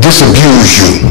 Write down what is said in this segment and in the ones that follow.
disabuse you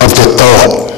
of the thought.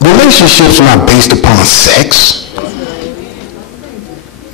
Relationships are not based upon sex.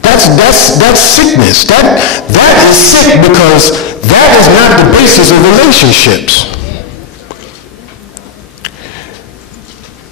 That's sickness. That is sick, because that is not the basis of relationships.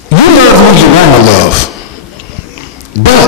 You love who you want to love, but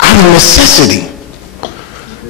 out of necessity.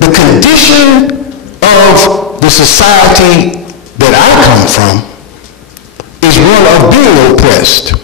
The condition of the society that I come from is one of being oppressed.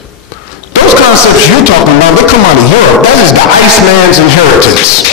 Those concepts you're talking about, they come out of Europe. That is the Iceman's inheritance.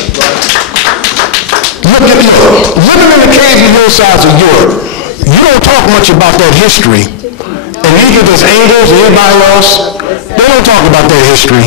Look, living in the caves and hillsides of Europe, you don't talk much about that history. And neither does angels and anybody else. They don't talk about that history.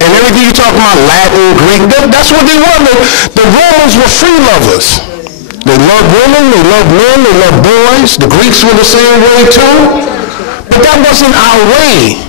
And everything you talk about, Latin, Greek, that's what they were. The Romans were free lovers. They loved women, they loved men, they loved boys. The Greeks were the same way too. But that wasn't our way.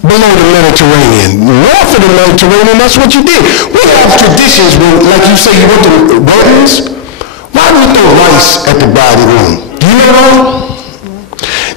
Below the Mediterranean. North of the Mediterranean, that's what you did. We have traditions where, like you say, you went to weddings. Why do you throw rice at the bride and groom? Do you know?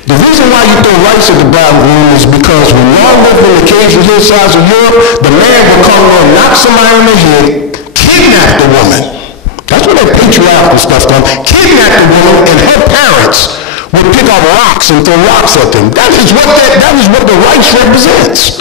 The reason why you throw rice at the bride and groom is because when y'all lived in the caves and hillsides of Europe, the man would come and knock somebody on the head, kidnap the woman. That's where that patriarchal stuff comes. Kidnap the woman, and her parents would pick up rocks and throw rocks at them. That is what the rice represents.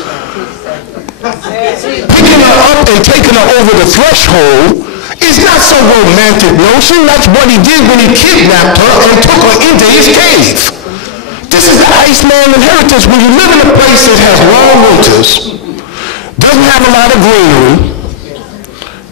Picking her up and taking her over the threshold is not some romantic notion. That's what he did when he kidnapped her and took her into his cave. This is the Iceman inheritance. When you live in a place that has long winters, doesn't have a lot of greenery,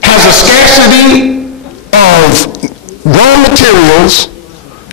has a scarcity of raw materials,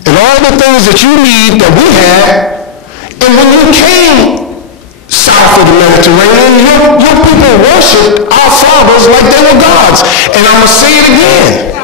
and all the things that you need that we had, and when you came south of the Mediterranean, your people worshiped our fathers like they were gods. And I'm going to say it again.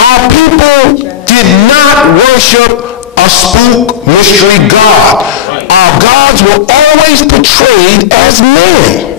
Our people did not worship a spook mystery God. Our gods were always portrayed as men.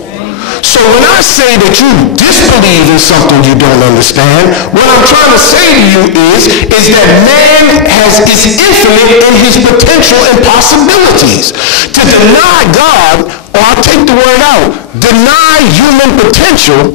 So when I say that you disbelieve in something you don't understand, what I'm trying to say to you is that man is infinite in his potential and possibilities. To deny God, or I'll take the word out, deny human potential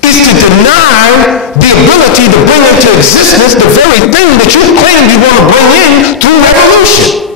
is to deny the ability to bring into existence the very thing that you claim you want to bring in through revolution.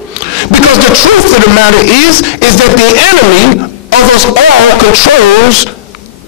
Because the truth of the matter is that the enemy of us all controls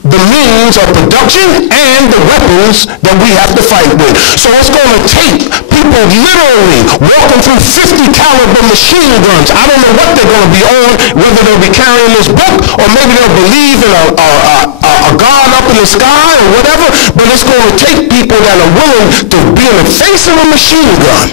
the means of production and the weapons that we have to fight with. So it's going to take people literally walking through 50 caliber machine guns. I don't know what they're going to be on, whether they'll be carrying this book or maybe they'll believe in a God up in the sky or whatever, but it's going to take people that are willing to be in the face of a machine gun.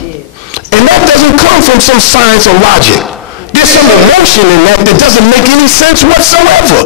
And that doesn't come from some science or logic. There's some emotion in that doesn't make any sense whatsoever.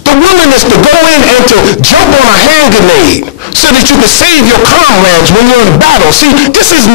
The willingness to go in and to jump on a hand grenade so that you can save your comrades when you're in battle. See, this is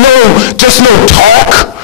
just no talk,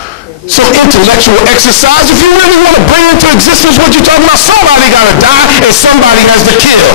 some intellectual exercise. If you really want to bring into existence what you're talking about, somebody got to die and somebody has to kill.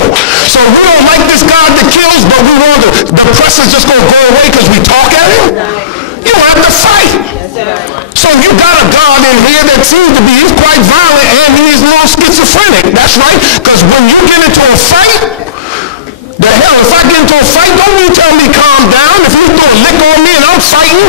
So we don't like this God that kills, but we want the pressure's just going to go away because we talk at him. You don't have to fight. So you got a God in here that seems to be, he's quite violent and he's a little schizophrenic. That's right, because when you get into a fight, the hell, if I get into a fight, don't you tell me calm down. If you throw a lick on me and I'm fighting,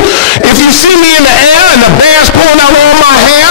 if you see me in the air and the bear's pulling out all my hair,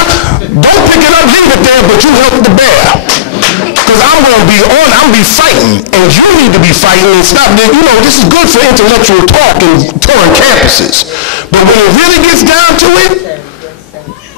don't pick it up, leave it there, but you help the bear. Because I'm going to be on, I'm be fighting, and you need to be fighting and stop. You know, this is good for intellectual talk and touring campuses. But when it really gets down to it,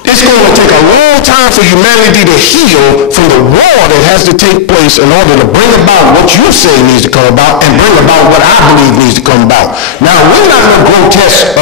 it's going to take a long time for humanity to heal from the war that has to take place in order to bring about what you say needs to come about and bring about what I believe needs to come about. Now, we're not no grotesque,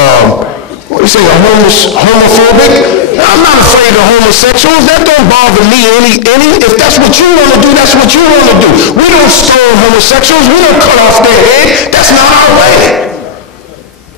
what do you say, homophobic? I'm not afraid of homosexuals. That don't bother me any. If that's what you want to do, that's what you want to do. We don't stone homosexuals. We don't cut off their head. That's not our way.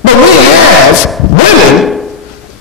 But we have women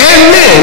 and men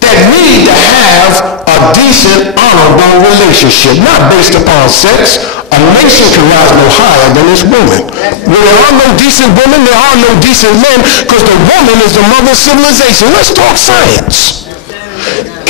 that need to have a decent, honorable relationship, not based upon sex, A nation can rise no higher than its woman. When there are no decent women, there are no decent men, because the woman is the mother of civilization. Let's talk science.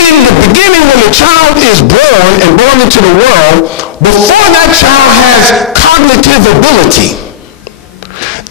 In the beginning, when the child is born and born into the world, before that child has cognitive ability,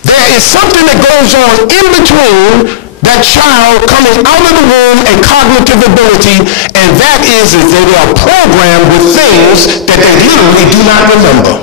there is something that goes on in between that child coming out of the womb and cognitive ability, and that is that they are programmed with things that they literally do not remember.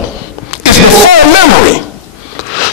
It's before memory.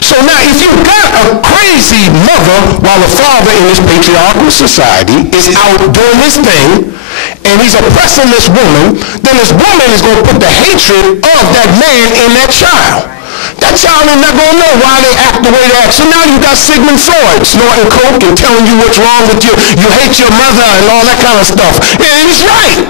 So now if you've got a crazy mother while the father in this patriarchal society is out doing his thing, and he's oppressing this woman, then this woman is going to put the hatred of that man in that child. That child is not going to know why they act the way they act. So now you got Sigmund Freud snorting coke and telling you what's wrong with you. You hate your mother and all that kind of stuff. And he's right.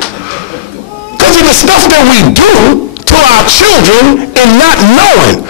Because of the stuff that we do to our children and not knowing.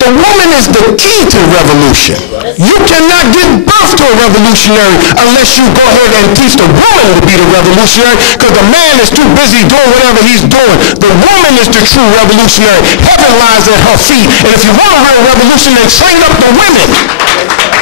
The woman is the key to revolution. You cannot give birth to a revolutionary unless you go ahead and teach the woman to be the revolutionary, because the man is too busy doing whatever he's doing. The woman is the true revolutionary. Heaven lies at her feet. And if you want a real revolution, then train up the women,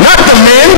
not the men.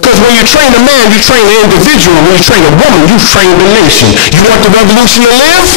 Because when you train a man, you train the individual. When you train a woman, you train the nation. You want the revolution to live?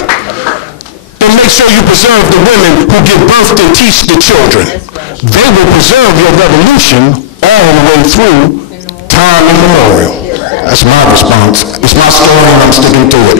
Then make sure you preserve the women who give birth and teach the children. They will preserve your revolution all the way through time immemorial. That's my response. It's my story and I'm sticking to it.